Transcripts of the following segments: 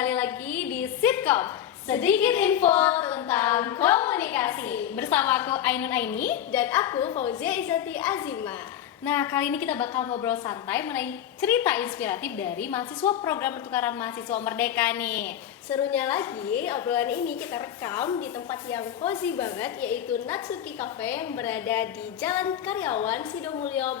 kembali lagi di Sitkom Sedikit Info tentang Komunikasi. Bersama aku Ainun Aini dan aku Fauzia Izati Azima. Nah, kali ini kita bakal ngobrol santai mengenai cerita inspiratif dari mahasiswa program pertukaran mahasiswa Merdeka nih. Serunya lagi, obrolan ini kita rekam di tempat yang cozy banget, yaitu Natsuki Cafe yang berada di Jalan Karyawan Sidomulyo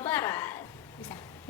Barat.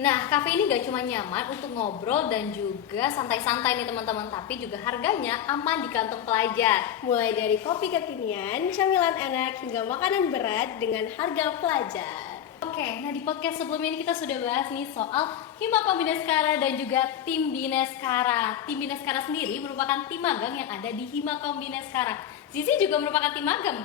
Nah, kafe ini gak cuma nyaman untuk ngobrol dan juga santai-santai nih teman-teman, tapi juga harganya aman di kantong pelajar. Mulai dari kopi kekinian, camilan enak, hingga makanan berat dengan harga pelajar. Oke, nah di podcast sebelumnya ini kita sudah bahas nih soal Himakom Bineskara dan juga tim Bineskara. Tim Bineskara sendiri merupakan tim magang yang ada di Himakom Bineskara. Zizi juga merupakan tim magang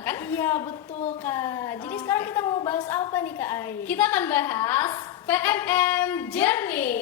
kan? Iya betul Kak. Jadi sekarang kita mau bahas apa nih Kak Ai? Kita akan bahas PMM Journey,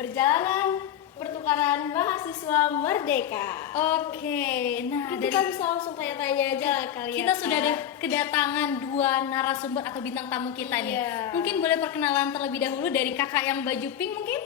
perjalanan pertukaran mahasiswa Merdeka. Oke, nah kita bisa langsung tanya-tanya aja kali ya. Kita sudah ada kedatangan dua narasumber atau bintang tamu kita nih. Mungkin boleh perkenalan terlebih dahulu dari kakak yang baju pink mungkin?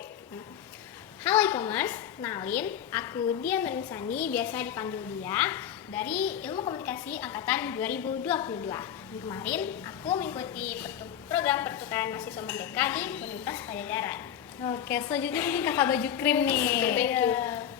Halo e-commerce, kenalin, aku Dian Insani, biasa dipanggil Dia, dari Ilmu Komunikasi Angkatan 2022. Kemarin aku mengikuti program pertukaran mahasiswa Merdeka di Universitas Pajajaran. Oke, selanjutnya mungkin kakak baju krim nih. Thank you.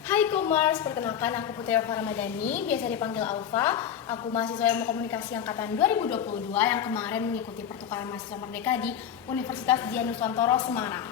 Hai e-commerce, perkenalkan aku Putri Alfa Ramadhani, biasa dipanggil Alfa. Aku mahasiswa Ilmu Komunikasi Angkatan 2022 yang kemarin mengikuti pertukaran mahasiswa Merdeka di Universitas Dian Nusantara Semarang.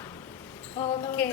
Oke.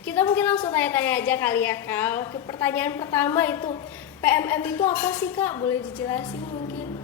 Kita mungkin langsung tanya-tanya aja kali ya Kak. Oke, pertanyaan pertama itu PMM itu apa sih Kak? Boleh dijelasin mungkin?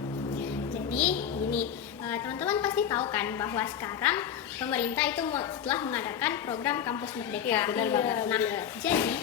Jadi gini, teman-teman pasti tahu kan bahwa sekarang pemerintah itu setelah mengadakan program Kampus Merdeka. Ya, benar banget. Nah, jadi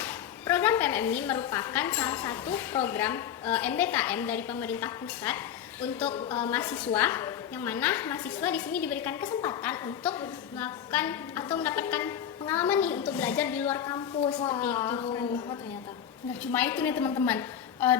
program PMM ini merupakan salah satu program MBKM dari pemerintah pusat untuk mahasiswa, yang mana mahasiswa di sini diberikan kesempatan untuk melakukan atau mendapatkan pengalaman nih untuk belajar di luar kampus. Seperti itu. Keren banget ternyata. Nggak cuma itu nih teman-teman,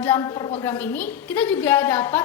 dalam program ini kita juga dapat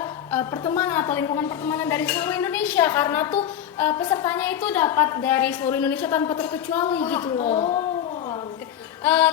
pertemanan atau lingkungan pertemanan dari seluruh Indonesia, karena tuh pesertanya itu dapat dari seluruh Indonesia tanpa terkecuali gitu loh.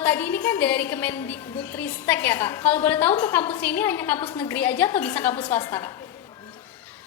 Tadi ini kan dari Kemendikbudristek ya kak. Kalau boleh tahu untuk kampus ini hanya kampus negeri aja atau bisa kampus swasta kak?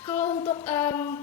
Kalau untuk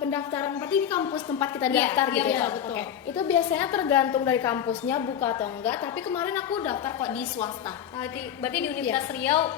pendaftaran berarti di kampus tempat kita daftar gitu iya, ya. betul. Oke. Itu biasanya tergantung dari kampusnya buka atau enggak, tapi kemarin aku daftar kok di swasta. Berarti di Universitas Riau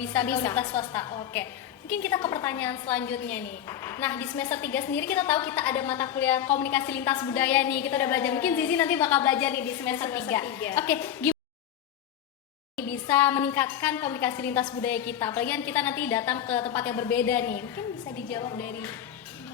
bisa ke Bisa. Universitas swasta. Oke. Mungkin kita ke pertanyaan selanjutnya nih. Nah, di semester 3 sendiri kita tahu kita ada mata kuliah komunikasi lintas budaya nih. Kita udah belajar. Mungkin Zizi nanti bakal belajar nih di semester 3. Oke, gimana bisa meningkatkan komunikasi lintas budaya kita? Apalagi kan kita nanti datang ke tempat yang berbeda nih. Mungkin bisa dijawab dari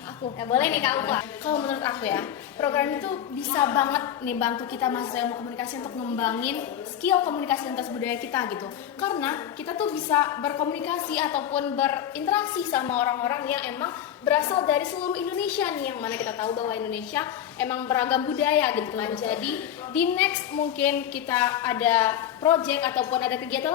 aku. Ya, boleh nih Kak Upa. Kalau menurut aku ya, program itu bisa banget nih bantu kita mahasiswa ilmu komunikasi untuk ngembangin skill komunikasi lintas budaya kita gitu. Karena kita tuh bisa berkomunikasi ataupun berinteraksi sama orang-orang yang emang berasal dari seluruh Indonesia nih, yang mana kita tahu bahwa Indonesia emang beragam budaya gitu kan. Jadi di next mungkin kita ada project ataupun ada kegiatan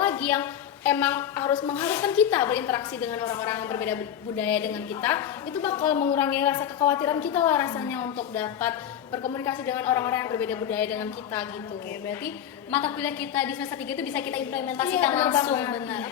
lagi yang emang harus mengharuskan kita berinteraksi dengan orang-orang yang berbeda budaya dengan kita, itu bakal mengurangi rasa kekhawatiran kita lah rasanya untuk dapat berkomunikasi dengan orang-orang yang berbeda budaya dengan kita gitu. Oke, berarti mata kuliah kita di semester 3 itu bisa kita implementasikan langsung. Benar.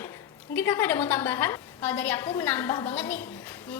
Mungkin kakak ada mau tambahan? Kalau dari aku menambah banget nih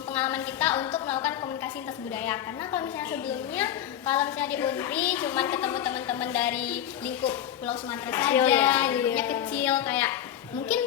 pengalaman kita untuk melakukan komunikasi lintas budaya. Karena kalau misalnya sebelumnya, kalau misalnya di Unri cuman ketemu teman-teman dari lingkup Pulau Sumatera saja, lingkupnya kecil, kayak mungkin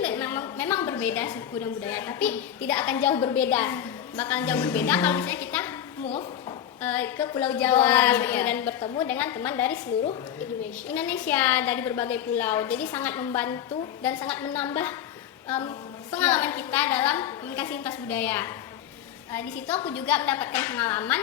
memang berbeda suku dan budaya, tapi tidak akan jauh berbeda. Bakalan jauh berbeda kalau misalnya kita move ke Pulau Jawa gitu, dan bertemu dengan teman dari seluruh Indonesia dari berbagai pulau. Jadi sangat membantu dan sangat menambah pengalaman kita dalam komunikasi lintas budaya. Di situ aku juga mendapatkan pengalaman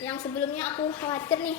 yang sebelumnya aku khawatir nih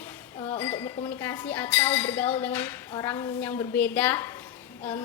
untuk berkomunikasi atau bergaul dengan orang yang berbeda,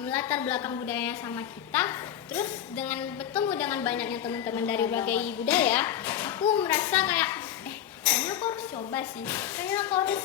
latar belakang budaya sama kita. Terus dengan bertemu dengan banyaknya teman-teman dari berbagai budaya, aku merasa kayak kayaknya aku harus coba sih, kayaknya aku harus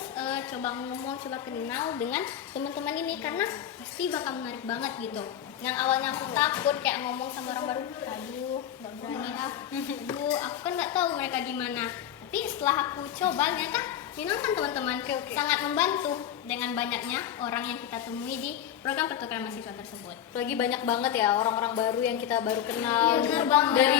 coba ngomong, coba kenal dengan teman-teman ini, karena pasti bakal menarik banget gitu. Yang awalnya aku takut kayak ngomong sama orang baru, aduh nggak berani aku kan nggak tahu mereka di mana. Tapi setelah aku coba ternyata menyenangkan teman-teman. Sangat membantu dengan banyaknya orang yang kita temui di program pertukaran mahasiswa tersebut. Lagi banyak banget ya orang-orang baru yang kita baru kenal Iya, benar banget. dari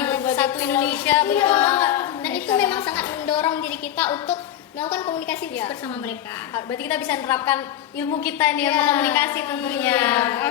satu Indonesia, betul banget. Dan itu memang sangat mendorong diri kita untuk melakukan komunikasi Iya. bersama mereka. Berarti kita bisa menerapkan ilmu kita nih, ilmu Iya. komunikasi tentunya.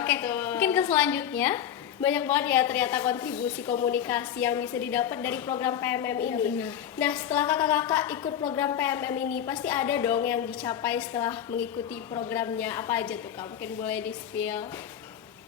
Oke, betul. mungkin ke selanjutnya. Banyak banget ya ternyata kontribusi komunikasi yang bisa didapat dari program PMM ini. Nah, setelah kakak-kakak ikut program PMM ini, pasti ada dong yang dicapai setelah mengikuti programnya. Apa aja tuh kak? Mungkin boleh di-spill.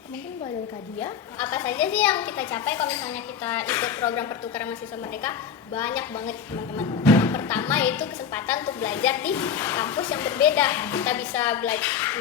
Mungkin boleh dari Kak Dia. Apa saja sih yang kita capai kalau misalnya kita ikut program pertukaran mahasiswa merdeka? Banyak banget teman-teman. Yang pertama yaitu kesempatan untuk belajar di kampus yang berbeda. Kita bisa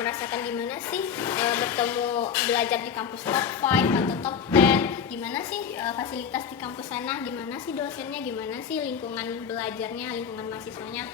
merasakan gimana sih bertemu belajar di kampus top 5 atau top 10. Gimana sih fasilitas di kampus sana, gimana sih dosennya, gimana sih lingkungan belajarnya, lingkungan mahasiswanya.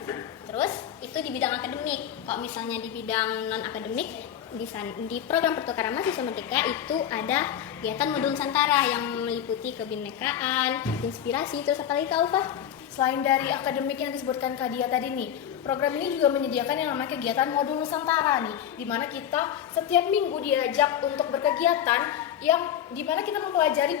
Terus itu di bidang akademik. Kalau misalnya di bidang non akademik, di program pertukaran mahasiswa merdeka itu ada kegiatan modul Nusantara yang meliputi kebinekaan, inspirasi, terus apa lagi Kak Ulfa? Selain dari akademik yang disebutkan Kak Dia tadi nih, program ini juga menyediakan yang namanya kegiatan modul Nusantara nih, di mana kita setiap minggu diajak untuk berkegiatan yang dimana kita mempelajari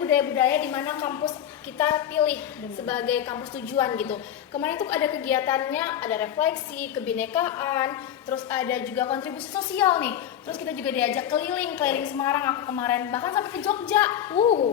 budaya-budaya di mana kampus kita pilih sebagai kampus tujuan gitu. Kemarin tuh ada kegiatannya, ada refleksi, kebinekaan, terus ada juga kontribusi sosial nih. Terus kita juga diajak keliling Semarang aku kemarin, bahkan sampai ke Jogja.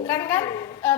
Keren kan?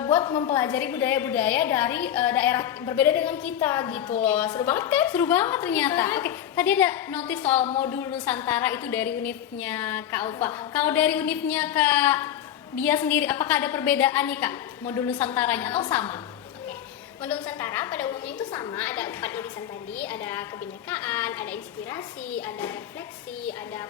Buat mempelajari budaya-budaya dari daerah berbeda dengan kita gitu loh. Seru banget kan? Seru banget ternyata. Oke, tadi ada notice soal modul Nusantara itu dari univnya Kak Ulfa. Kalau dari univnya Kak Dia sendiri, apakah ada perbedaan nih Kak modul Nusantaranya atau sama? Oke. Modul Nusantara pada umumnya itu sama, ada 4 irisan tadi, ada kebinekaan, ada inspirasi, ada refleksi, ada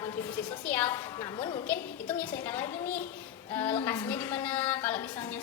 kontribusi sosial. Namun mungkin itu menyesuaikan lagi nih lokasinya di mana. Kalau misalnya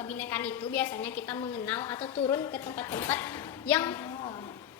kebinekaan itu biasanya kita mengenal atau turun ke tempat-tempat yang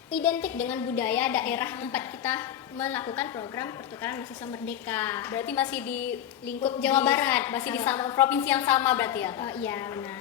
identik dengan budaya daerah tempat kita melakukan program pertukaran mahasiswa merdeka. Berarti masih di Lingkup Jawa Barat, masih di sama provinsi yang sama berarti ya? Iya benar.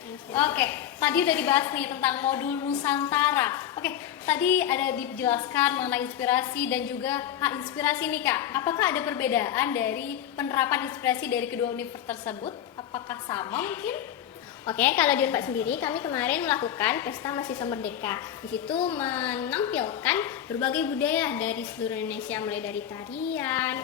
Oke, tadi udah dibahas nih tentang modul Nusantara. Oke, tadi ada dijelaskan mengenai inspirasi dan juga hak inspirasi nih Kak. Apakah ada perbedaan dari penerapan inspirasi dari kedua universitas tersebut? Apakah sama mungkin? Oke, kalau di Unpad sendiri kami kemarin melakukan pesta mahasiswa merdeka. Di situ menampilkan berbagai budaya dari seluruh Indonesia, mulai dari tarian,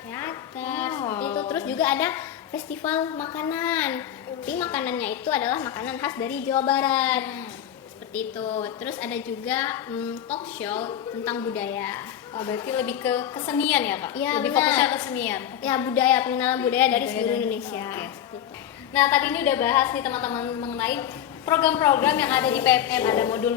teater, seperti itu. Terus juga ada festival makanan. Tapi makanannya itu adalah makanan khas dari Jawa Barat. Seperti itu. Terus ada juga talk show tentang budaya. Oh, berarti lebih ke kesenian ya Kak? Iya, Lebih benar. fokusnya ke kesenian. Ya, budaya, pengenalan budaya dari seluruh Budaya. Indonesia. Oke. Seperti itu. Nah, tadi ini udah bahas nih teman-teman mengenai program-program yang ada di PMM, ada modul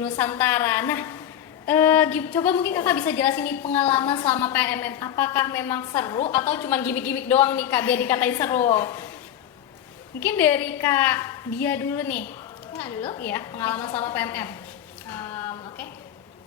Nusantara. Nah, coba mungkin kakak bisa jelasin nih pengalaman selama PMM. Apakah memang seru atau cuma gimmick-gimmick doang nih Kak biar dikatain seru? Mungkin dari Kak Dia dulu nih. Nah, dulu. Iya, pengalaman selama PMM. Oke,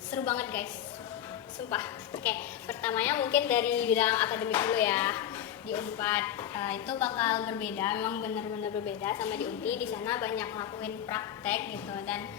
seru banget guys, sumpah. Oke, pertamanya mungkin dari bidang akademik dulu ya. Di Unpad itu bakal berbeda, memang benar-benar berbeda sama di Unti. Di sana banyak ngelakuin praktek gitu dan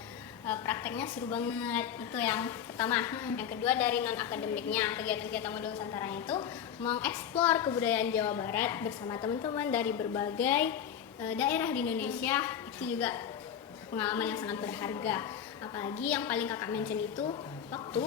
prakteknya seru banget. Itu yang pertama. Yang kedua dari non akademiknya, kegiatan-kegiatan modul Nusantara itu mengeksplor kebudayaan Jawa Barat bersama teman-teman dari berbagai daerah di Indonesia. Itu juga pengalaman yang sangat berharga. Apalagi yang paling kakak mention itu waktu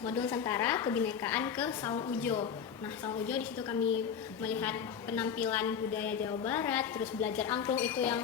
modul Nusantara kebinekaan ke Saung Ujo. Nah, Saung Ujo di situ kami melihat penampilan budaya Jawa Barat, terus belajar angklung itu yang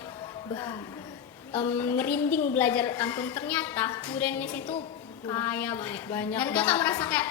merinding belajar angklung. Ternyata budaya Indonesia itu kaya banget. Banyak Dan kakak banget. merasa kayak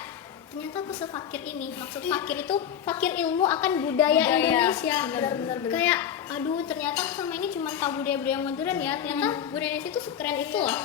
ternyata aku sefakir ini. Maksud fakir itu fakir ilmu akan budaya Indonesia. Benar-benar. Kayak aduh ternyata aku selama ini cuma tahu budaya-budaya modern ya. Ternyata budaya Indonesia itu sekeren itu loh.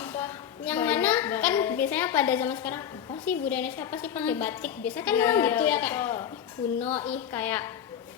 Yang mana kan biasanya pada zaman sekarang apa sih budaya Indonesia, apa sih pakai batik, biasanya kan orang gitu ya kayak ih, kuno, kayak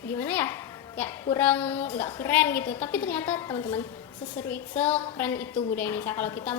gimana ya, kayak kurang nggak keren gitu. Tapi ternyata teman-teman seseru itu, sekeren itu budaya Indonesia kalau kita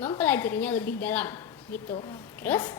mempelajarinya lebih dalam gitu. Terus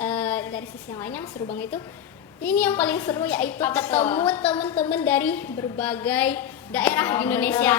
dari sisi yang lain yang seru banget itu, ini yang paling seru yaitu ketemu teman-teman dari berbagai daerah di Indonesia,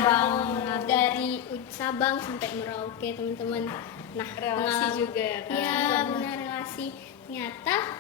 dari Sabang sampai Merauke teman-teman. Nah, Relasi juga ya, Kak? Iya, benar relasi. ternyata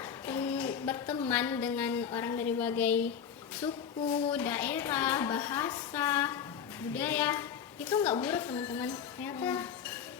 berteman dengan orang dari berbagai suku, daerah, bahasa, budaya itu nggak buruk teman-teman. Ternyata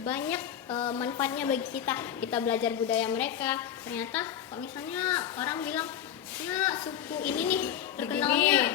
banyak manfaatnya bagi kita. Kita belajar budaya mereka. Ternyata kok misalnya orang bilang ya suku ini nih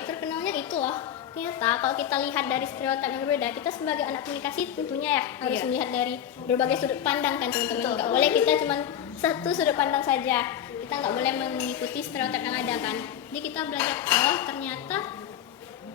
terkenalnya itu loh. Ternyata kalau kita lihat dari stereotip yang berbeda, kita sebagai anak komunikasi tentunya ya harus melihat dari berbagai sudut pandang kan teman-teman. Nggak boleh kita cuma satu sudut pandang saja. Kita nggak boleh mengikuti stereotip yang ada kan. Jadi kita belajar, oh ternyata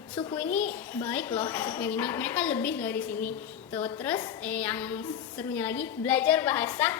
suku ini baik loh, suku yang ini mereka lebih dari sini. Tuh terus yang serunya lagi belajar bahasa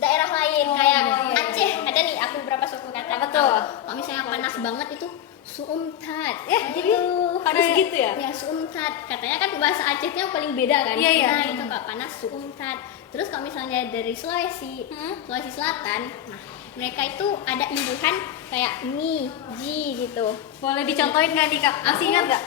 daerah lain kayak Aceh. Ada nih aku beberapa suku kata. Apa tuh? Kalau misalnya panas banget itu suumtat. Jadi harus gitu ya? Ya suumtat. Katanya kan bahasa Aceh itu yang paling beda kan. Iya, iya. Nah itu kalau panas suumtat. Terus kalau misalnya dari Sulawesi Selatan, nah mereka itu ada imbuhan kayak mi, ji gitu. Boleh dicontohin nggak nih Kak? Masih ingat nggak?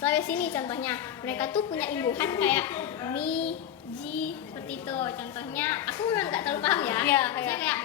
Sulawesi ini contohnya, mereka tuh punya imbuhan kayak mi, ji, seperti itu. Contohnya, aku nggak terlalu paham ya. Iya, Saya kayak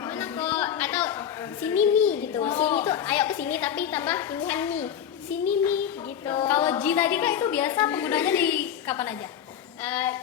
kemana kok atau sini mi gitu. Sini tuh ayo ke sini tapi tambah imbuhan mi. Sini mi gitu. Kalau Ji tadi Kak itu biasa penggunanya di kapan aja?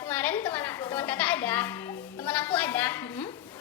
Kemarin teman kakak ada, teman aku ada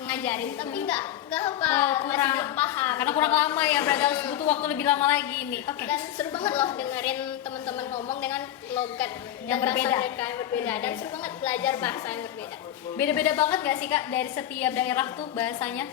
ngajarin tapi nggak apa masih belum paham. Karena kurang lama ya, berarti harus butuh waktu lebih lama lagi nih. Oke. Dan seru banget loh dengerin teman-teman ngomong dengan logat Yang dan bahasa berbeda. mereka yang berbeda, dan seru banget belajar bahasa yang berbeda. Beda-beda banget gak sih Kak dari setiap daerah tuh bahasanya?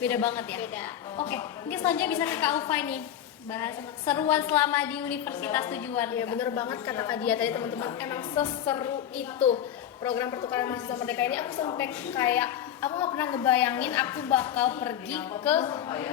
Beda banget ya? Beda. Oke, mungkin selanjutnya bisa ke Kak Ufa nih. Bahas seruan selama di universitas tujuan. Ya Kak. bener banget kata Kak Dia tadi teman-teman, emang seseru itu program pertukaran mahasiswa merdeka ini. Aku sampai kayak aku nggak pernah ngebayangin aku bakal pergi ke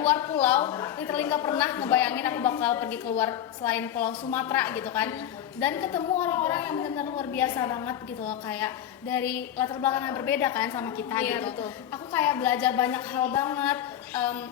luar pulau, literally nggak pernah ngebayangin aku bakal pergi keluar selain pulau Sumatera gitu kan, dan ketemu orang-orang yang benar-benar luar biasa banget gitu loh, kayak dari latar belakang yang berbeda kan sama kita Iya, gitu. betul. Aku kayak belajar banyak hal banget,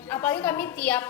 apalagi kami tiap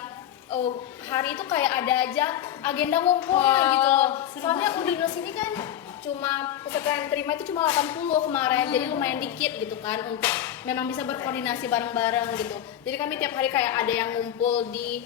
hari itu kayak ada aja agenda ngumpul gitu loh. Soalnya Udinus ini kan cuma peserta yang diterima itu cuma 80 kemarin, jadi lumayan dikit gitu kan untuk memang bisa berkoordinasi bareng-bareng gitu. Jadi kami tiap hari kayak ada yang ngumpul di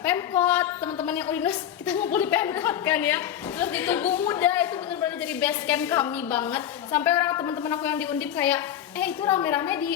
Pemkot, teman-teman yang Udinus kita ngumpul di Pemkot kan ya. Terus di Tugu Muda itu benar-benar jadi base camp kami banget. Sampai orang teman-teman aku yang di Undip kayak itu rame-rame di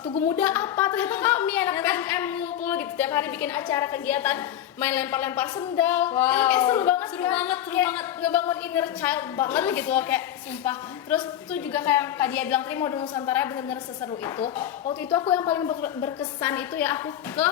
Tugu Muda apa, ternyata kami anak PNM ngumpul gitu tiap hari bikin acara kegiatan main lempar-lempar sendal. Itu kayak seru banget Seru kan? banget, seru Kayak banget. ngebangun inner child banget gitu loh, kayak sumpah. Terus tuh juga kayak Kak Dia bilang tadi Modul Nusantara benar-benar seseru itu. Waktu itu aku yang paling berkesan itu ya aku ke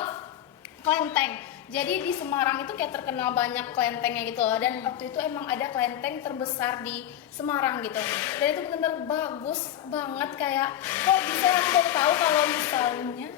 kelenteng. Jadi di Semarang itu kayak terkenal banyak kelentengnya gitu loh, dan waktu itu emang ada kelenteng terbesar di Semarang gitu. Dan itu benar-benar bagus banget, kayak kok bisa aku baru tahu kalau misalnya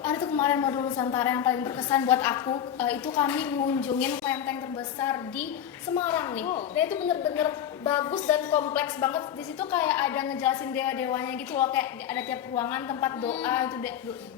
ada tuh kemarin Modul Nusantara yang paling berkesan buat aku, itu kami ngunjungin kelenteng terbesar di Semarang nih. Dan itu bener-bener bagus dan kompleks banget. Di situ kayak ada ngejelasin dewa-dewanya gitu loh, kayak ada tiap ruangan tempat doa itu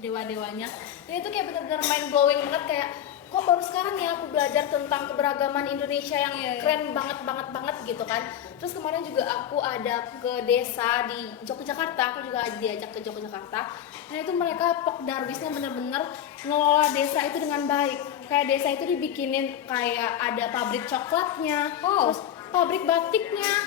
dewa-dewanya. Dan itu kayak bener-bener mind blowing banget, kayak kok baru sekarang ya aku belajar tentang keberagaman Indonesia yang keren banget gitu kan. Terus kemarin juga aku ada ke desa di Yogyakarta, aku juga diajak ke Yogyakarta. Nah itu mereka Pokdarwisnya bener-bener ngelola desa itu dengan baik. Kayak desa itu dibikinin kayak ada pabrik coklatnya, terus pabrik batiknya,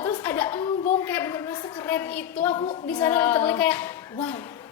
terus ada embung, kayak bener-bener sekeren itu. Aku di sana literally kayak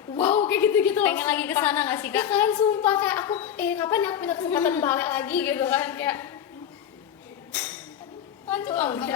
wow kayak gitu-gitu loh. Pengen lagi kesana nggak sih Kak? Ya kan, sumpah kayak aku kapan ya aku punya kesempatan balik lagi gitu kan, kayak Oke.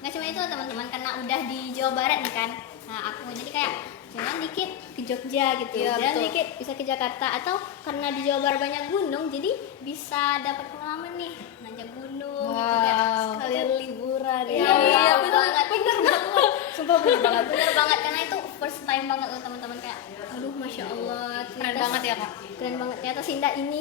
Nggak cuma itu teman-teman, karena udah di Jawa Barat nih kan. Nah aku jadi kayak jalan dikit ke Jogja gitu, jalan dikit bisa ke Jakarta, atau karena di Jawa Barat banyak gunung jadi bisa dapat pengalaman nih nanjak gunung gitu kan. Kalian liburan ya. Iya bener banget. sumpah bener banget. Bener banget, karena itu first time banget loh teman-teman, kayak aduh masya Allah Keren banget ya Kak. keren banget ternyata Sinda ini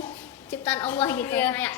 ciptaan Allah gitu. Kayak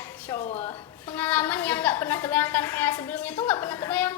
pengalaman yang nggak pernah terbayangkan, kayak sebelumnya tuh nggak pernah terbayang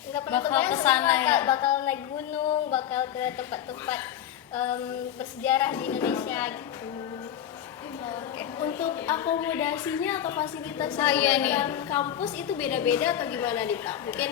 Bakal kesana ya. bakal naik gunung, bakal ke tempat-tempat bersejarah di Indonesia gitu. Untuk akomodasinya atau fasilitas iya nih. kampus itu beda-beda atau gimana nih Kak? Mungkin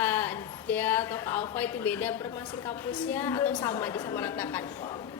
Kak Dea atau Kak Alfa itu beda per masing kampusnya atau sama disamaratakan?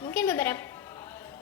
Mungkin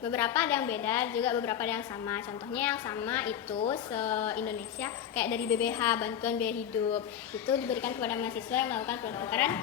beberapa ada yang beda, juga beberapa ada yang sama. Contohnya yang sama itu se-Indonesia kayak dari BBH, bantuan biaya hidup, itu diberikan kepada mahasiswa yang melakukan pertukaran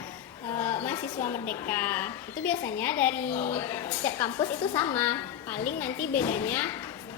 mahasiswa merdeka. Itu biasanya dari setiap kampus itu sama, paling nanti bedanya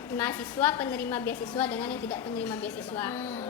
mahasiswa penerima beasiswa dengan yang tidak penerima beasiswa.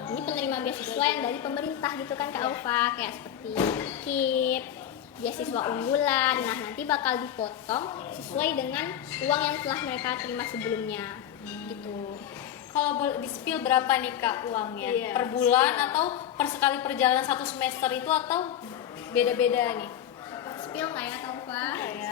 Ini penerima beasiswa yang dari pemerintah gitu kan Kak Alfa, kayak seperti KIP, beasiswa unggulan. Nah, nanti bakal dipotong sesuai dengan uang yang telah mereka terima sebelumnya. Gitu. Kalau boleh di-spill berapa nih Kak uangnya? Iya, Per bulan atau per sekali perjalanan satu semester itu atau beda-beda nih? Spill nggak ya Kak Alfa?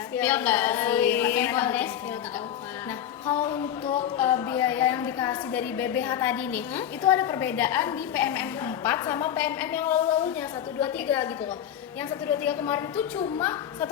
Spill nggak sih? Pakai boleh spill Kak Alfa. Nah, kalau untuk biaya yang dikasih dari BBH tadi nih, itu ada perbedaan di PMM 4 sama PMM yang lalu-lalunya 1 2 3 gitu loh. Yang 1 2 3 kemarin itu cuma 1,5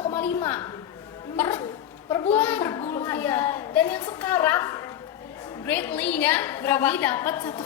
per bulan. Per bulan. Iya. Dan yang sekarang greatly-nya Berapa? Kami dapat 1,8.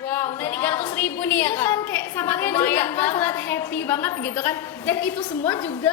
Wow, udah 300.000 nih ya Iya Kak? kan, kayak sama Lumayan juga banget. kan, sangat happy banget gitu kan. Dan itu semua juga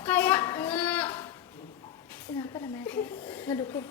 kayak apa namanya tuh? Ngedukung.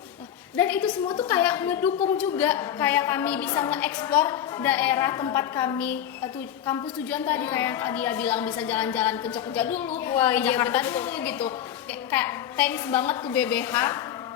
Dan itu semua tuh kayak ngedukung juga, kayak kami bisa nge-explore daerah tempat kami kampus tujuan tadi, kayak yang Kak Dia bilang bisa jalan-jalan ke Jogja dulu, Wah, ke iya, Jakarta betul. dulu gitu. Kayak thanks banget ke BBH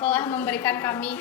telah memberikan kami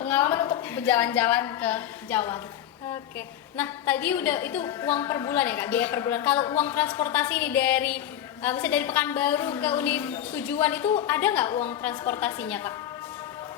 pengalaman untuk berjalan-jalan ke Jawa gitu. Oke. Nah, tadi udah itu uang per bulan ya Kak, biaya per bulan. Kalau uang transportasi ini dari misalnya dari Pekanbaru ke univ tujuan itu ada nggak uang transportasinya Kak?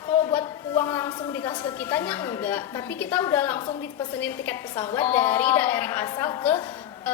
Kalau buat uang langsung dikasih ke kitanya enggak, tapi kita udah langsung dipesenin tiket pesawat dari daerah asal ke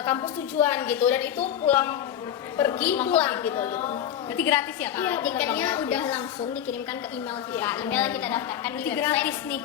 kampus tujuan gitu, dan itu pergi pulang gitu. Berarti gratis ya Kak? Iya, tiketnya udah langsung dikirimkan ke email kita. Email yang kita daftarkan di Berarti website. gratis nih.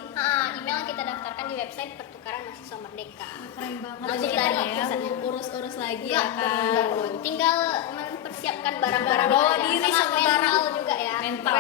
Email yang kita daftarkan di website pertukaran mahasiswa merdeka. Keren banget. Langsung Kita dari ya. perusahaan. Urus-urus lagi Enggak, ya Kak. tinggal mempersiapkan barang-barang Bawa aja. diri sama mental barang. juga ya. Mental.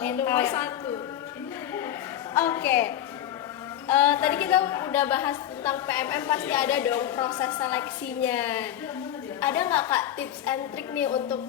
Mental nomor ya. 1. Oke. Tadi kita udah bahas tentang PMM, pasti ada dong proses seleksinya. Ada nggak Kak tips and trick nih untuk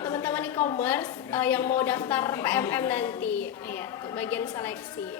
teman-teman e-commerce yang mau daftar PMM nanti? Iya, untuk bagian seleksi.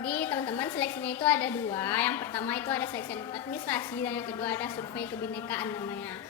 Jadi teman-teman seleksinya itu ada dua. Yang pertama itu ada seleksi administrasi dan yang kedua ada survei kebinekaan namanya.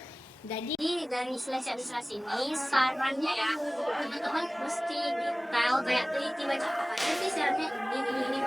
Jadi dari seleksi administrasi ini sarannya ya teman-teman mesti detail kayak teliti baca apa aja sih syaratnya ini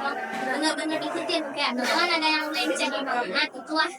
benar-benar ikutin kayak jangan ada yang melenceng nah itulah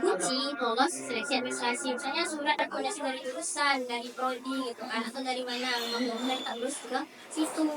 kunci lolos seleksi administrasi, misalnya surat rekomendasi dari jurusan, dari prodi gitu kan, atau dari mana memang kita terus ke situ.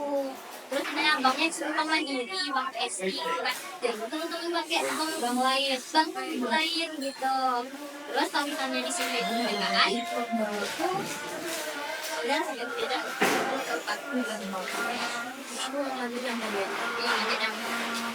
Terus ada yang banknya bank mandiri, bank SI gitu kan, jadi teman-teman pakai bank lain gitu. Terus kalau misalnya di sini itu PKI itu udah tidak tempat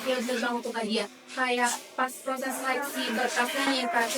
filter banget tuh dia kayak pas proses seleksi berkasnya nih Kak,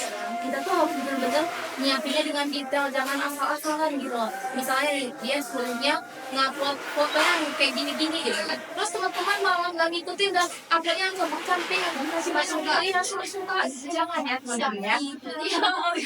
kita tuh harus bener-bener nyiapinnya dengan detail, jangan asal-asalan gitu loh. Misalnya nih, dia sebelumnya ngupload foto yang kayak gini-gini gitu kan, terus teman-teman malah nggak ngikutin dan uploadnya nggak cantik, masih suka jangan ya sebenarnya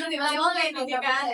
nggak boleh gitu kan,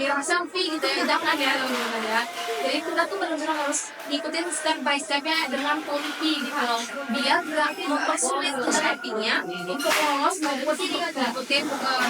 biar selfie gitu ya, jangan ya teman-teman ya. Jadi kita tuh benar-benar harus ngikutin step by stepnya dengan teliti gitu loh, biar nggak mempersulit typingnya untuk lolos maupun ngikutin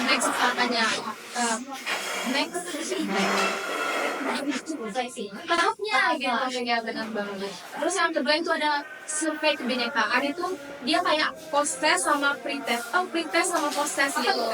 next katanya next tahapnya gitu ya, benar banget. Terus yang kedua itu ada survei kebinekaan, itu dia kayak post test sama pre-test, pre-test sama post test gitu.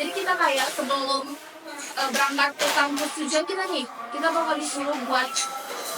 Jadi kita kayak sebelum berangkat ke kampus tujuan kita nih, kita bakal disuruh buat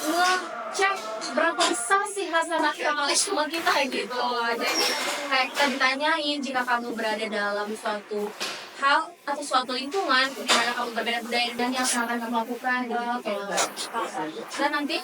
ngecek berapa besar sih rasa nasionalisme kita gitu. Jadi kayak kita ditanyain jika kamu berada dalam suatu hal atau suatu lingkungan di mana kamu berbeda budaya dan yang akan kamu lakukan gitu. Dan nanti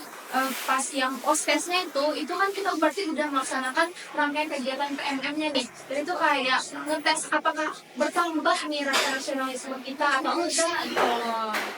pas yang post-testnya itu kan kita berarti udah melaksanakan rangkaian kegiatan PMM-nya nih. Dan itu kayak ngetes apakah bertambah nih rasa nasionalisme kita atau enggak gitu.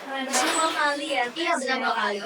Berapa kali ya? Iya, berapa kali.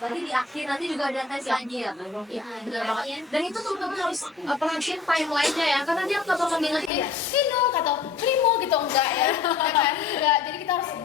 Berarti di akhir nanti juga ada tes lagi ya? Iya, benar banget. Dan itu teman-teman harus perhatiin timeline-nya ya, karena dia nggak bakal ngingetin Kino atau Primo gitu enggak ya kan, enggak.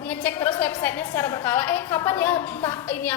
ngecek terus websitenya secara berkala, kapan ya ini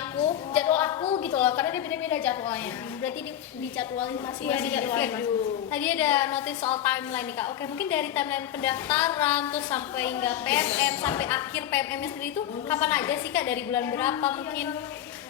jadwal aku gitu loh, karena dia beda-beda jadwalnya. Berarti dijadwalin Iya, masing-masing dijadwalin schedule. Tadi ada notice soal timeline nih Kak. Oke, mungkin dari timeline pendaftaran terus sampai hingga PMM sampai akhir PMM-nya sendiri itu kapan aja sih Kak? Dari bulan berapa mungkin?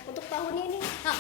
Untuk tahun ini Nah,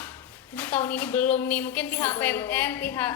ini tahun ini belum nih. Mungkin pihak PMM, pihak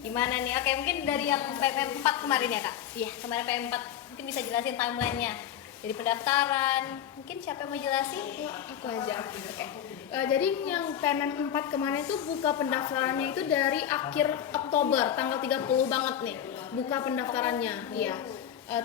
gimana nih? Oke, mungkin dari yang PMM 4 kemarin ya Kak? Iya, kemarin PMM 4 mungkin bisa jelasin timelinenya. Dari pendaftaran, mungkin siapa yang mau jelasin? Aku aja. Oke. Jadi yang PMM 4 kemarin itu buka pendaftarannya itu dari akhir Oktober, tanggal 30 banget nih. Buka pendaftarannya. Iya.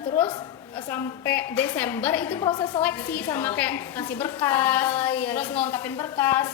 Terus sampai Desember itu proses seleksi sama kayak kasih berkas, terus ngelengkapin berkas,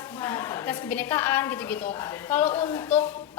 tes kebinekaan gitu-gitu. Kalau untuk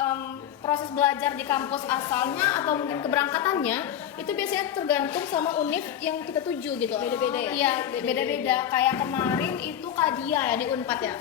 proses belajar di kampus asalnya atau mungkin keberangkatannya itu biasanya tergantung sama univ yang kita tuju gitu. Beda-beda ya? Iya, beda-beda. Kayak kemarin itu Kadia ya di Unpad ya.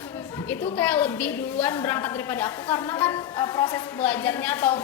Itu kayak lebih duluan berangkat daripada aku karena kan proses belajarnya atau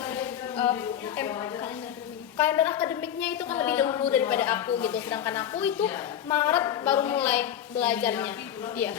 kalender akademiknya itu kan lebih dahulu daripada aku gitu. Sedangkan aku itu Maret baru mulai belajarnya. Iya.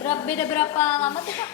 Berarti beda berapa lama tuh Kak?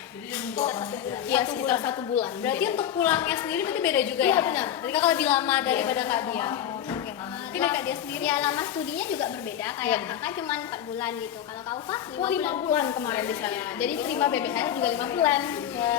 Iya, sekitar 1 bulan. Berarti untuk pulangnya sendiri berarti beda juga ya? Iya, benar. Jadi Kakak lebih lama daripada Kak Dia. Oke. Mungkin dari Kak Dia sendiri. Ya lama studinya juga berbeda, kayak kakak cuma 4 bulan gitu. Kalau kak Ufa 5 Aku 5 bulan. bulan kemarin di sana. Jadi terima BBH juga 5 bulan. Ya,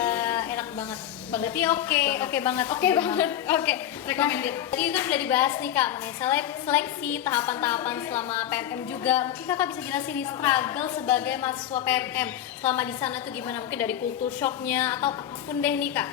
enak banget. Berarti oke banget. Oke banget. Oke, recommended. Tadi itu sudah dibahas nih Kak mengenai seleksi, tahapan-tahapan selama PMM juga. Mungkin Kakak bisa jelasin nih struggle sebagai mahasiswa PMM selama di sana tuh gimana? Mungkin dari kultur shocknya atau apapun deh nih Kak.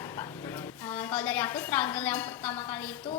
Kalau dari aku struggle yang pertama kali itu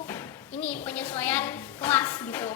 ini penyesuaian kelas gitu,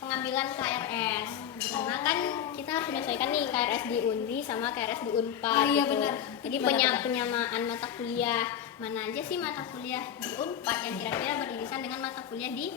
pengambilan KRS. Karena kan kita harus menyesuaikan nih KRS di Unri sama KRS di Unpad. Iya, gitu. benar. Jadi Gimana tuh, penyamaan mata kuliah mana aja sih mata kuliah di Unpad yang kira-kira beririsan dengan mata kuliah di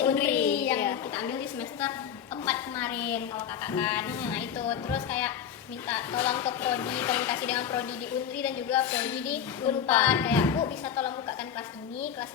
Unri yang iya. kita ambil di semester 4 kemarin kalau kakak kan. Nah itu terus kayak minta tolong ke prodi, komunikasi dengan prodi di Unri dan juga prodi di Unpad, kayak Bu bisa tolong bukakan kelas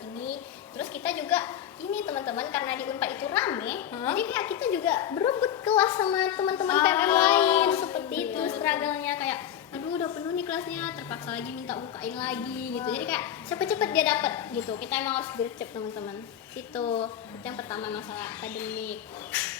ini. Terus kita juga ini teman-teman karena di Unpad itu rame, jadi kayak kita juga berebut kelas sama teman-teman PMM lain, seperti itu struggle-nya, kayak aduh udah penuh nih kelasnya, terpaksa lagi minta bukain lagi gitu. Jadi kayak cepet-cepet dia dapat gitu. Kita emang harus gercep teman-teman. Itu yang pertama masalah akademik.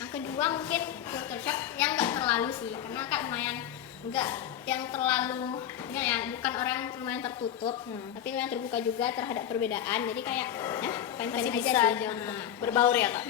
Yang kedua mungkin culture shock yang nggak terlalu sih, karena kan lumayan nggak yang terlalu ya bukan orang yang lumayan tertutup, tapi lumayan terbuka juga terhadap perbedaan. Jadi kayak ya Masih pengen bisa aja aja sih. untuk berbaur ya Kak?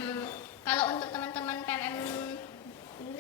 Kalau untuk teman-teman PMM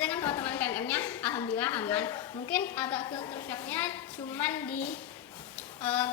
dengan teman-teman PMM-nya alhamdulillah aman. Mungkin agak culture shock-nya cuman di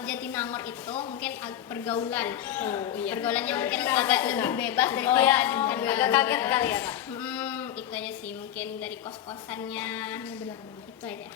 Jatinangor itu mungkin pergaulan. Pergaulannya mungkin agak lebih bebas daripada di Unpad. Agak kaget kali ya Kak? Itu aja sih mungkin dari kos-kosannya. Itu aja.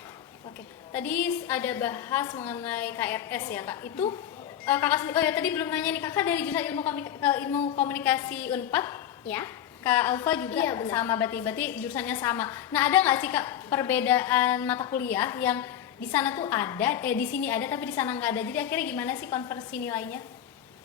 Oke, tadi ada bahas mengenai KRS ya Kak. Itu kakak sendiri, oh ya tadi belum nanya nih, kakak dari jurusan ilmu komunikasi Unpad? Ya. Kak Alfa juga Iya, benar. sama, berarti jurusannya sama. Nah ada nggak sih Kak perbedaan mata kuliah yang di sana tuh ada, di sini ada tapi di sana nggak ada. Jadi akhirnya gimana sih konversi nilainya?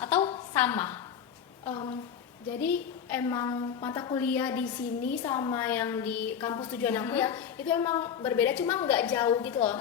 Atau sama? Jadi emang mata kuliah di sini sama yang di kampus tujuan aku ya itu emang berbeda, cuma nggak jauh gitu loh.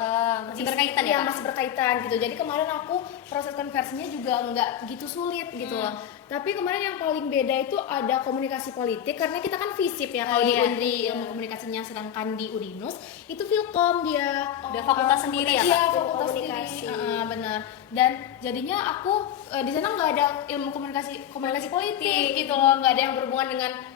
Masih berkaitan ya, Iya, Kak? masih berkaitan gitu. Jadi kemarin aku proses konversinya juga nggak gitu sulit gitu loh. Tapi kemarin yang paling beda itu ada komunikasi politik, karena kita kan FISIP ya kalau di Iya. Unri ilmu komunikasinya, sedangkan di Udinus itu Filkom dia. Udah fakultas sendiri ya, Iya, Kak? fakultas Komunikasi. sendiri. Benar. Dan jadinya aku di sana nggak ada ilmu komunikasi politik gitu loh, nggak ada yang berhubungan dengan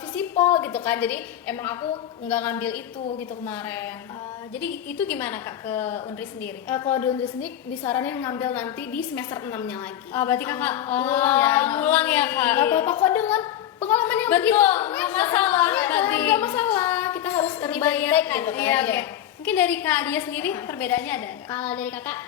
Visipol gitu kan. Jadi emang aku nggak ngambil itu gitu kemarin. Jadi itu gimana Kak ke Unri sendiri? Kalau di Unri sendiri disaranin ngambil nanti di semester 6-nya lagi. Berarti kakak ngulang ngulang ya Kak? Gak apa-apa kok dengan pengalaman yang Betul, begitu. nggak masalah berarti. Nggak masalah, kita harus terima Dibayar gitu kan. Iya, oke. ya. Mungkin dari Kak Dia sendiri perbedaannya ada nggak? Kalau dari kakak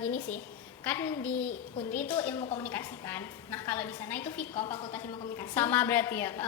gini sih, kan di Unri itu ilmu komunikasi kan. Nah kalau di sana itu Vkom, Fakultas Ilmu Komunikasi. Sama berarti ya Kak?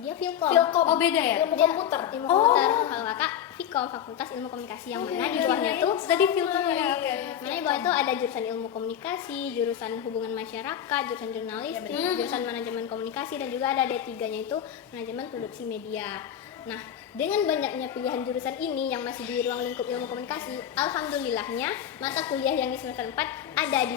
dia Filkom. Oh, beda ya? Ilmu Dia komputer. ilmu komputer. Kalau kakak Fikom, Fakultas Ilmu Komunikasi, yang mana di bawahnya tuh tadi film ya. mana di bawah itu ada jurusan ilmu komunikasi, jurusan hubungan masyarakat, jurusan jurnalistik, jurusan manajemen komunikasi, dan juga ada D3-nya itu manajemen produksi media. Nah, dengan banyaknya pilihan jurusan ini yang masih di ruang lingkup ilmu komunikasi, alhamdulillahnya mata kuliah yang di semester 4 ada di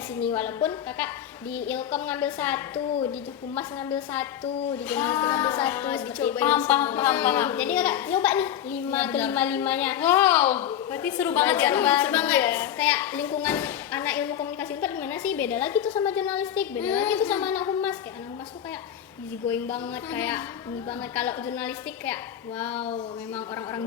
sini, walaupun kakak di Ilkom ngambil satu, di Humas ngambil satu, di jurnalistik ngambil satu, seperti itu. Paham. Jadi kakak nyoba nih 5 Wow, berarti seru banget ya. seru banget. Kayak lingkungan anak ilmu komunikasi itu gimana sih, beda lagi tuh sama jurnalistik, beda lagi tuh sama anak humas. Kayak anak humas tuh kayak easy going banget, kayak ini banget. Kalau jurnalistik kayak wow, memang orang-orang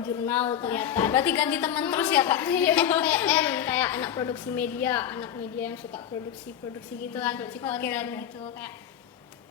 jurnal kelihatan. Berarti ganti teman terus ya, Kak? SPM kayak anak produksi media, anak media yang suka produksi gitu kan, produksi konten gitu, kayak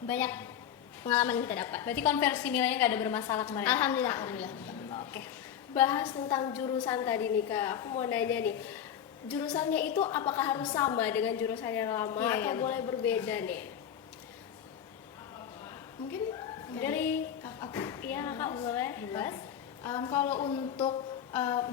banyak pengalaman kita dapat. Berarti konversi nilainya nggak ada bermasalah kemarin? Alhamdulillah. Oke. Bahas tentang jurusan tadi nih Kak, aku mau nanya nih, jurusannya itu apakah harus sama dengan jurusan yang lama atau boleh berbeda nih? Mungkin Dari aku. iya Kakak boleh. Kalau untuk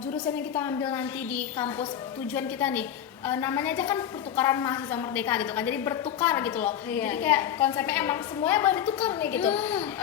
jurusan yang kita ambil nanti di kampus tujuan kita nih, namanya aja kan pertukaran mahasiswa merdeka gitu kan, jadi bertukar gitu loh. Jadi kayak konsepnya emang semuanya boleh ditukar nih gitu.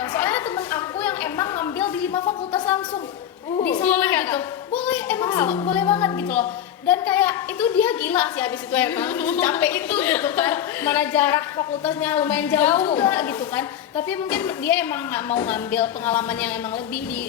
Soalnya temen aku yang emang ngambil di 5 fakultas langsung di sana gitu. Boleh, emang boleh banget gitu loh. Dan kayak itu dia gila sih habis itu emang capek itu gitu kan, mana jarak fakultasnya lumayan jauh juga gitu kan, tapi mungkin dia emang nggak mau ngambil pengalaman yang emang lebih di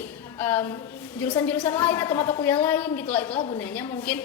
jurusan-jurusan lain atau mata kuliah lain gitu lah. Itulah gunanya mungkin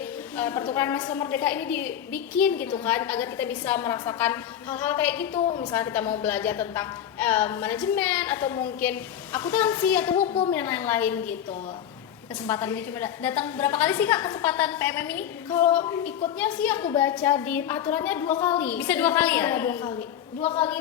pertukaran mahasiswa merdeka ini dibikin gitu kan, agar kita bisa merasakan hal-hal kayak gitu. Misalnya kita mau belajar tentang manajemen atau mungkin akuntansi atau hukum dan lain-lain gitu. Kesempatan ini coba datang berapa kali sih, Kak, kesempatan PMM ini? Kalau ikutnya sih aku baca di aturannya 2 kali. Bisa 2 kali ya? Iya, 2 kali. 2 kali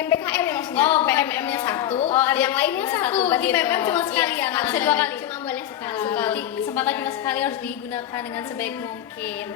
MBKM ya maksudnya. Oh, PMM-nya 1, yang lainnya 1. Berarti PMM cuma sekali ya, nggak bisa 2 kali? Cuma boleh sekali. Sekali. Kesempatan cuma sekali, harus digunakan dengan sebaik mungkin.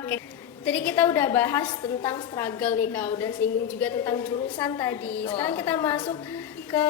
Oke. Tadi kita udah bahas tentang struggle nih Kak, udah singgung juga tentang jurusan tadi. Sekarang kita masuk ke,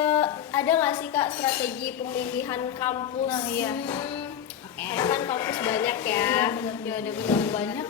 ada nggak sih Kak strategi pemilihan kampus? Karena kan kampus banyak ya. Ya ada benar banyak.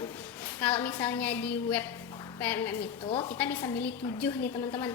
Kalau misalnya di web PMM itu kita bisa milih 7 nih teman-teman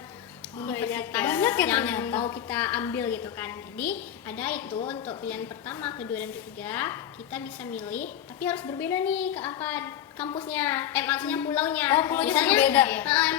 universitas Banyak ya yang ternyata. mau kita ambil gitu kan. Jadi ada itu untuk pilihan pertama, kedua, dan ketiga kita bisa milih, tapi harus berbeda nih ke apa kampusnya, maksudnya pulaunya. Oh, pulaunya Misalnya, berbeda.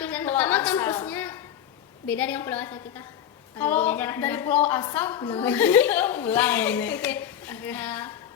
pilihan Pulau pertama asal. kampusnya beda dengan pulau asal kita. Kalau Gini aja lah. dari pulau asal pulang ini. Oke.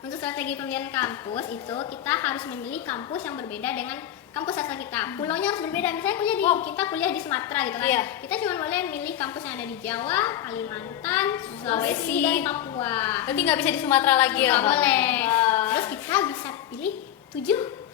Untuk strategi pemilihan kampus itu kita harus memilih kampus yang berbeda dengan kampus asal kita. Pulaunya harus berbeda. Misalnya kita kuliah di Sumatera gitu kan. Iya. Kita cuma boleh milih kampus yang ada di Jawa, Kalimantan, Sulawesi, dan Papua. Berarti nggak bisa di Sumatera lagi ya? Nggak Kak? boleh. Wah. Terus kita bisa pilih 7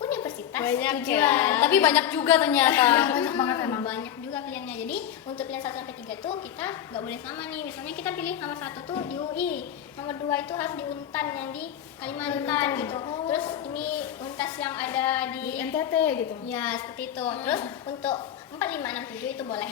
universitas Banyak tujuan. ya. Tapi banyak juga ternyata. Banyak banget emang. Banyak juga pilihannya. Jadi untuk pilihan 1 sampai 3 tuh kita nggak boleh sama nih. Misalnya kita pilih nomor 1 tuh di UI, nomor 2 itu harus di Untan yang di Kalimantan gitu. Terus ini Untas yang ada Di di NTT gitu. ya seperti itu. Terus untuk 4, 5, 6, 7 itu boleh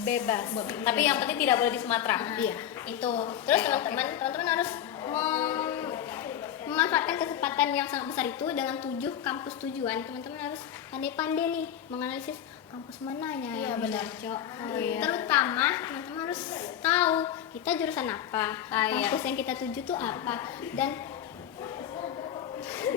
bebas. Tapi yang penting tidak boleh di Sumatera. Iya. Itu. Terus teman-teman harus memanfaatkan kesempatan yang sangat besar itu dengan 7 kampus tujuan. Teman-teman harus pandai-pandai nih menganalisis kampus mana yang benar. cocok. iya. Terutama teman-teman harus tahu kita jurusan apa, Iya. kampus yang kita tuju tuh apa, dan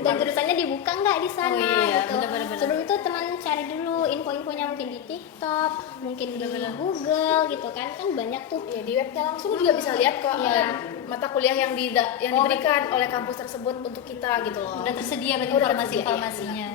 jurusannya dibuka nggak di sana Oh iya, gitu. benar-benar. Sebelum itu teman cari dulu info-infonya mungkin di TikTok, mungkin di Google gitu kan banyak tuh. Ya, di webnya langsung juga bisa lihat kok Iya. mata kuliah yang diberikan oleh kampus tersebut untuk kita gitu loh. Udah tersedia berarti Udah informasi-informasinya.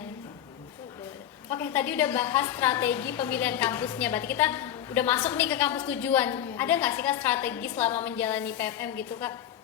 Oke, tadi udah bahas strategi pemilihan kampusnya. Berarti kita udah masuk nih ke kampus tujuan. Ada nggak sih, Kak, strategi selama menjalani PMM gitu, Kak?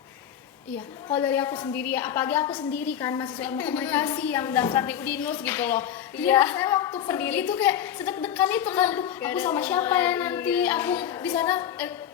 Iya, kalau dari aku sendiri ya, apalagi aku sendiri kan mahasiswa ilmu komunikasi yang daftar di Udinus gitu loh. Iya, saya waktu sendiri tuh kayak sedek-dekan itu kan, aduh, aku sama siapa ya nanti, aku di sana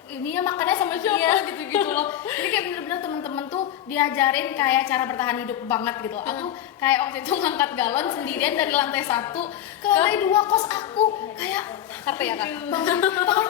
ininya makannya sama siapa gitu-gitu loh. Jadi kayak bener-bener teman-teman tuh diajarin kayak cara bertahan hidup banget gitu. Aku kayak waktu itu ngangkat galon sendirian dari lantai 1 ke lantai 2 kos aku, kayak Capek ya kak? banget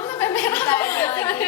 sampai merah.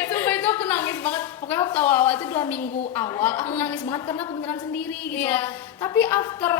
Sumpah itu aku nangis banget. Pokoknya waktu awal-awal itu 2 minggu awal aku nangis banget karena aku beneran sendiri gitu. Iya. Tapi after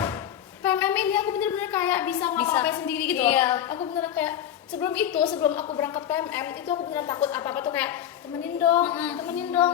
PMM ini aku bener-bener kayak bisa ngapa-ngapain sendiri gitu. Iya. Aku beneran kayak sebelum aku berangkat PMM itu aku beneran takut apa-apa tuh kayak temenin dong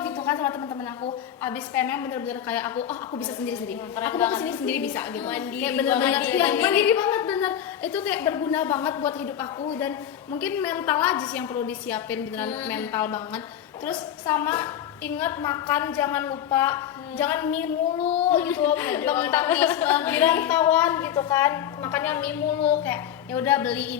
gitu kan sama teman-teman aku. Abis PMM bener-bener kayak aku bisa sendiri. Aku mau kesini sendiri bisa gitu. Kayak bener-bener mandiri banget bener. Itu kayak berguna banget buat hidup aku, dan mungkin mental aja sih yang perlu disiapin, beneran mental banget. Terus sama ingat makan, jangan lupa jangan mie mulu gitu loh, mentang-mentang di rantauan gitu kan makannya mie mulu, kayak ya udah beli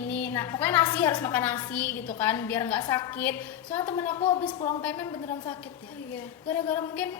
ini. Nah pokoknya nasi, harus makan nasi gitu kan biar nggak sakit. Soalnya temen aku habis pulang PMM beneran sakit ya, gara-gara mungkin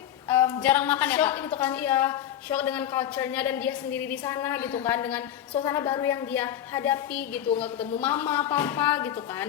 Jarang makan ya shock kak? gitu kan. Iya, shock dengan culture-nya dan dia sendiri di sana gitu kan, dengan suasana baru yang dia hadapi gitu, nggak ketemu mama papa gitu kan.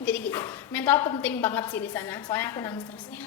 Jadi gitu, mental penting banget sih di sana. Soalnya aku nangis terus nih.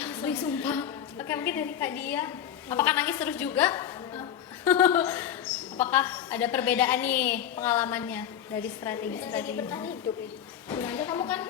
Asli sumpah. Oke, mungkin dari Kak Dia, apakah nangis terus juga? Apakah ada perbedaan nih pengalamannya dari strategi-strategi? Bertahan hidup ya. Gimana kamu kan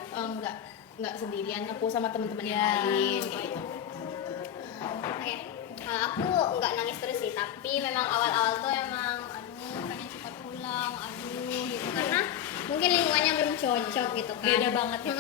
nggak sendirian, aku sama teman-teman yang Ya. lain kayak gitu. Oke, kalau aku nggak nangis terus sih, tapi memang awal-awal tuh emang aduh pengen cepat pulang, aduh gitu, karena mungkin lingkungannya belum cocok gitu kan. Beda banget ya.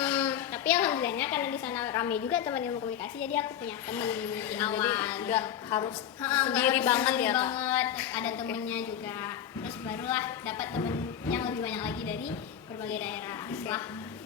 Tapi alhamdulillahnya karena di sana rame juga teman ilmu komunikasi, jadi aku punya temen di awal. Jadi nggak harus Ha, sendiri nggak banget sendiri ya kak? banget, ada temennya juga. Terus barulah dapat temen yang lebih banyak lagi dari berbagai daerah setelah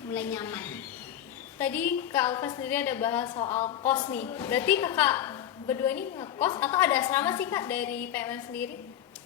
mulai nyaman. Tadi Kak Alfa sendiri ada bahas soal kos nih. Berarti kakak berdua ini ngekos atau ada asrama sih kak dari PMN sendiri?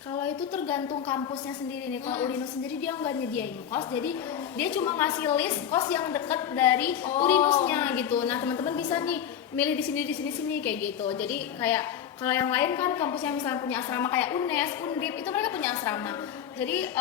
Kalau itu tergantung kampusnya sendiri nih. Kalau Urinus sendiri dia nggak nyediain kos, jadi dia cuma ngasih list kos yang deket dari Urinusnya gitu. Nah teman-teman bisa nih milih di sini kayak gitu. Jadi kayak kalau yang lain kan kampusnya misalnya punya asrama kayak UNES, Undip, itu mereka punya asrama. Jadi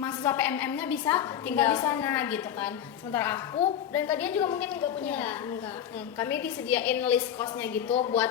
mahasiswa PMM-nya bisa tinggal di sana gitu kan. Sementara aku dan kalian juga mungkin nggak punya. Iya, enggak. Kami disediain list kosnya gitu buat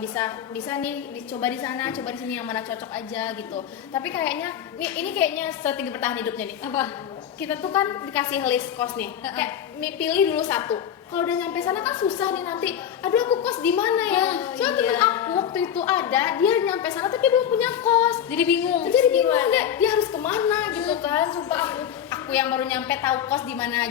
bisa nih dicoba di sana, coba di sini yang mana cocok aja gitu. Tapi kayaknya ini kayaknya strategi bertahan hidupnya nih. Apa? Kita tuh kan dikasih list kos nih. Kayak pilih dulu satu. Kalau udah nyampe sana kan susah nih nanti. Aduh aku kos di mana ya? Soalnya temen aku waktu itu ada, dia nyampe sana tapi belum punya kos. Jadi bingung. Jadi bingung dia harus kemana gitu kan. Sumpah aku yang baru nyampe tahu kos di mana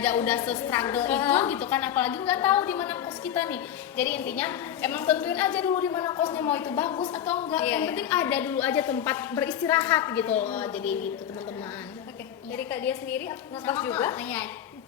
aja udah se-struggle itu gitu kan, apalagi nggak tahu di mana kos kita nih. Jadi intinya emang tentuin aja dulu di mana kosnya, mau itu bagus atau enggak. Yang penting ada dulu aja tempat beristirahat gitu loh. Jadi gitu teman-teman. Oke, dari Kak Dia sendiri ngekos Sama juga? kok, ya,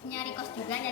nyari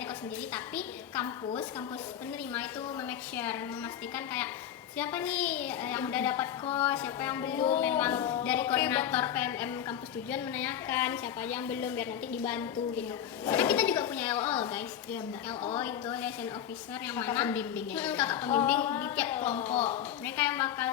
kos sendiri, tapi kampus penerima itu make sure, memastikan kayak siapa nih yang udah dapat kos, siapa yang belum. Memang dari koordinator PMM kampus tujuan menanyakan siapa aja yang belum biar nanti dibantu gitu. Karena kita juga punya LO guys. Iya, benar. LO itu liaison officer yang Kakak mana pembimbing ya? kakak pembimbing di tiap kelompok. Mereka yang bakal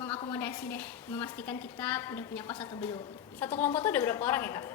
mengakomodasi deh, memastikan kita udah punya kos atau belum. Satu kelompok tuh ada berapa orang ya kak?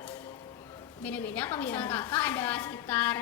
Beda-beda, kalau misalnya kakak ada sekitar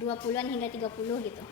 20-an hingga 30 gitu.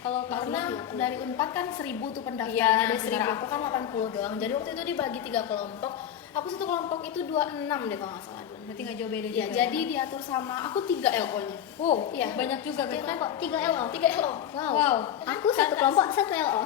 Kalau Karena dari Unpad kan 1000 tuh pendaftarnya. Iya, ada Sementara 1000. aku kan 80 doang. Jadi waktu itu dibagi 3 kelompok. Aku satu kelompok itu 26 deh kalau nggak salah. berarti nggak jauh beda Iya, juga. jadi diatur sama aku 3 LO-nya. Wow, Iya. banyak juga Satu kan? kelompok 3 LO. 3 LO. Wow. Wow. Aku satu kelompok 1 LO.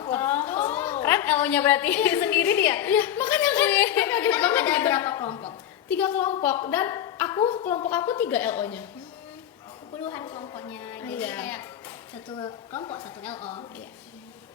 Keren LO-nya berarti sendiri dia. Iya, makanya kan kaget Emang banget ada gitu. berapa kelompok? 3 kelompok dan kelompok aku 3 LO-nya. Puluhan kelompoknya. Jadi Iya. kayak satu kelompok 1 LO. Iya.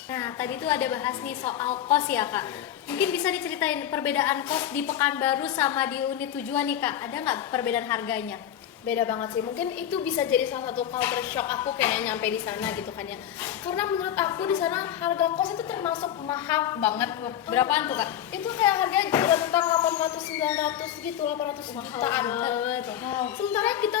Nah, tadi tuh ada bahas nih soal kos ya kak. Mungkin bisa diceritain perbedaan kos di Pekanbaru sama di unit tujuan nih kak. Ada nggak perbedaan harganya? Beda banget sih. Mungkin itu bisa jadi salah satu culture shock aku kayaknya nyampe di sana gitu kan ya. Karena menurut aku di sana harga kos itu termasuk mahal banget. Berapaan tuh kak? Itu kayak harganya udah tentang 800 900 gitu, 800 jutaan. Wow. Sementara kita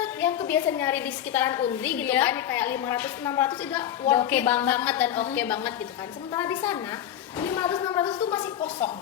yang kebiasaan nyari di sekitaran Unri gitu Iya. kan kayak 500 600 itu udah Udah worth oke it banget. dan oke banget gitu kan. Sementara di sana 500 600 itu masih kosong.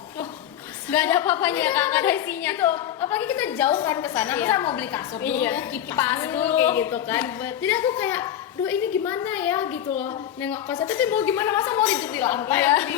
Nggak ada apa-apanya ya kak, nggak ada isinya. Gitu. Apalagi kita jauh kan ke sana, Iya. masa mau beli kasur dulu, Iya. kipas dulu kayak gitu kan. Jadi aku kayak duh ini gimana ya gitu loh, nengok konsep tapi mau gimana, masa mau tidur di lantai di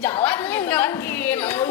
jalan gitu kan.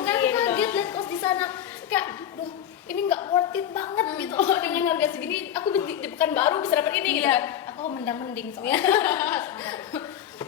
Kan kaget lihat kos di sana kayak duh ini nggak worth it banget gitu loh, dengan harga segini aku di Pekanbaru bisa dapat ini gitu kan. Aku mending soalnya.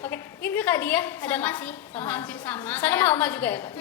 Oke, ini ke Kak Dia ada Sama nggak sih, Sama. hampir sama. Sana Kayak- mahal juga ya Kak?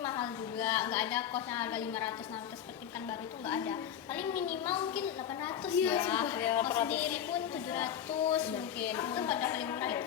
Mahal juga, nggak ada kos yang harga 500 seperti Pekanbaru itu nggak ada. Paling minimal mungkin 800 ya. Kos sendiri pun 700 mungkin. Itu pada paling murah itu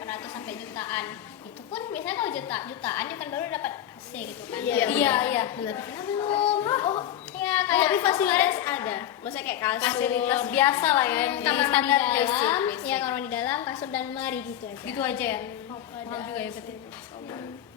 800 sampai jutaan. Itu pun biasanya kalau jutaan ya kan baru dapat AC gitu kan. Iya. Karena belum. Oh, ya kayak Tapi fasilitas ada, maksudnya kayak kasur. Fasilitas biasa lah ya, di kamar mandi standar dalam, basic. ya kamar mandi dalam, kasur dan lemari gitu aja. Gitu aja ya. Mahal juga ya berarti.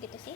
Gitu sih.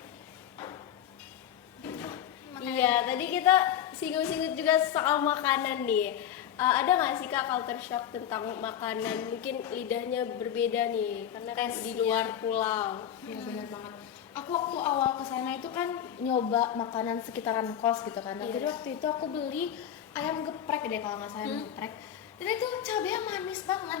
Iya, tadi kita singgung-singgung juga soal makanan nih. Ada nggak sih Kak culture shock tentang makanan? Mungkin lidahnya berbeda nih, karena kan di luar pulau. Iya benar banget. Aku waktu awal kesana itu kan nyoba makanan sekitaran kos gitu kan. Nah, jadi waktu itu aku beli ayam geprek deh kalau nggak salah ayam geprek. Dan itu cabenya manis banget.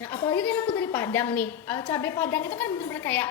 Nah apalagi kan aku dari Padang nih. Cabai Padang itu kan bener-bener kayak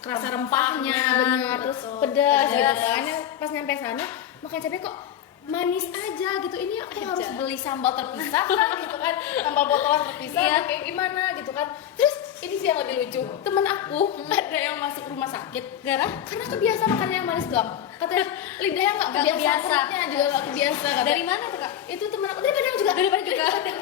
kerasa rempahnya, bener, terus pedas gitu kan. Pas nyampe sana makan cabai kok manis aja gitu. Ini aku harus beli sambal terpisah kan gitu kan, sambal botolan terpisah atau kayak gimana gitu kan. Terus ini sih yang lebih lucu, temen aku ada yang masuk rumah sakit karena kebiasa makannya yang manis doang. Katanya lidahnya nggak kebiasa, perutnya juga nggak kebiasa. Dari mana tuh Kak? Itu temen aku dari Padang juga. Dari Padang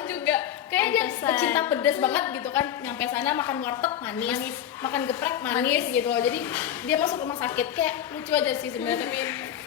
juga. Kayaknya dia pecinta pedas banget gitu kan. Nyampe sana makan warteg manis, makan geprek manis gitu loh. Jadi dia masuk rumah sakit kayak lucu aja sih sebenarnya, tapi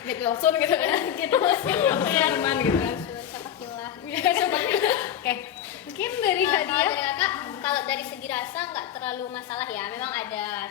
get well soon gitu kan. Gitu teman gitu kan. Siapa kilah. Oke, mungkin dari Kak Kalau Dia. dari kakak, kalau dari segi rasa nggak terlalu masalah ya. Memang ada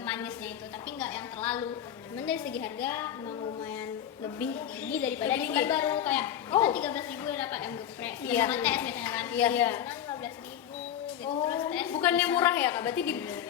manisnya itu, tapi nggak yang terlalu. Cuman dari segi harga memang lumayan lebih tinggi daripada di Pekanbaru. Kayak kita 13.000 ya dapat ayam geprek, sama TS biasanya kan. Iya. Sana 15.000 gitu. Terus TS Bukannya bisa- murah ya Kak? Berarti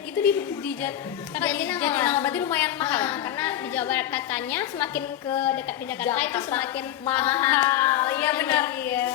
itu di Jatinangor berarti lumayan mahal. Karena di Jawa Barat katanya semakin ke dekat ke Jakarta itu semakin mahal. Iya benar.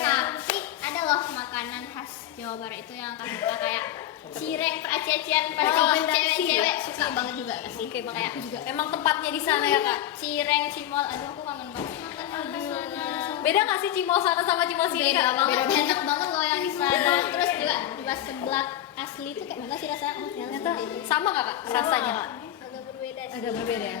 Tapi ada loh makanan khas Jawa Barat itu yang aku suka kayak cireng peracian pasti cewek-cewek suka banget juga sih. Oke, makanya juga. Emang tempatnya di sana ya Kak? Cireng cimol, aduh aku kangen banget makan di sana. Beda nggak sih cimol sana sama cimol sini Beda Kak? banget, enak banget loh yang di sana. Terus juga di sebelah asli itu kayak mana sih rasanya? Oh, Ternyata sama nggak Kak rasanya? agak berbeda sih. Agak berbeda ya.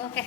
Oke.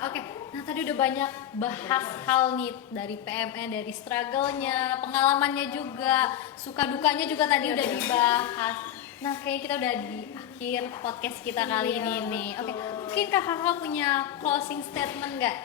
Oke. Nah, tadi udah banyak bahas hal nih dari PMN, dari struggle-nya, pengalamannya juga, suka dukanya juga tadi udah dibahas. Nah, kayaknya kita udah di akhir podcast kita kali ini nih. Oke, mungkin kakak punya closing statement nggak?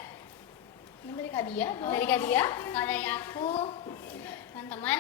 Dari Kak Dia. Dari Kak Dia? Kalau dari aku, teman-teman,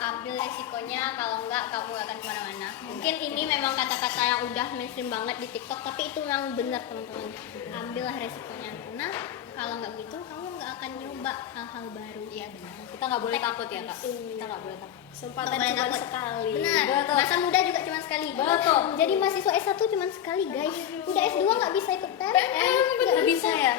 ambil resikonya, kalau enggak kamu gak akan kemana-mana. Mungkin ini memang kata-kata yang udah mainstream banget di TikTok, tapi itu memang benar teman-teman. Ambillah resikonya, karena kalau nggak begitu kamu nggak akan nyoba hal-hal baru. Iya benar. Kita nggak boleh takut ya Kak? Kita nggak boleh takut. Kesempatan Nggak boleh cuma takut. sekali. Benar. Betul. Masa muda juga cuma sekali. Betul. Jadi mahasiswa S1 cuma sekali guys. Udah S2 nggak bisa ikut PMM. Nggak bisa ya?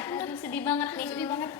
Aduh, sedih banget nih. Sedih banget.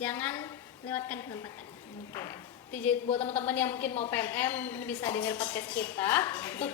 Jangan lewatkan kesempatan. Oke. Jadi buat teman-teman yang mungkin mau PMM mungkin bisa dengar podcast kita untuk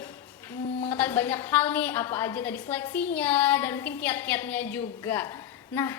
mengetahui banyak hal nih, apa aja tadi seleksinya dan mungkin kiat-kiatnya juga. Nah,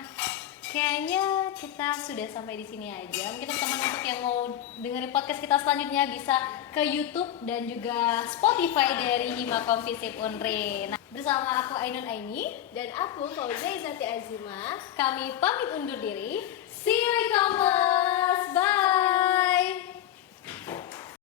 kayaknya kita sudah sampai di sini aja. Mungkin teman-teman untuk yang mau dengerin podcast kita selanjutnya bisa ke YouTube dan juga Spotify dari Himakom Visip Unri. Nah, bersama aku Ainun Aini, Dan aku Fauzia Izati Azimah. kami pamit undur diri. See you in campus. Bye.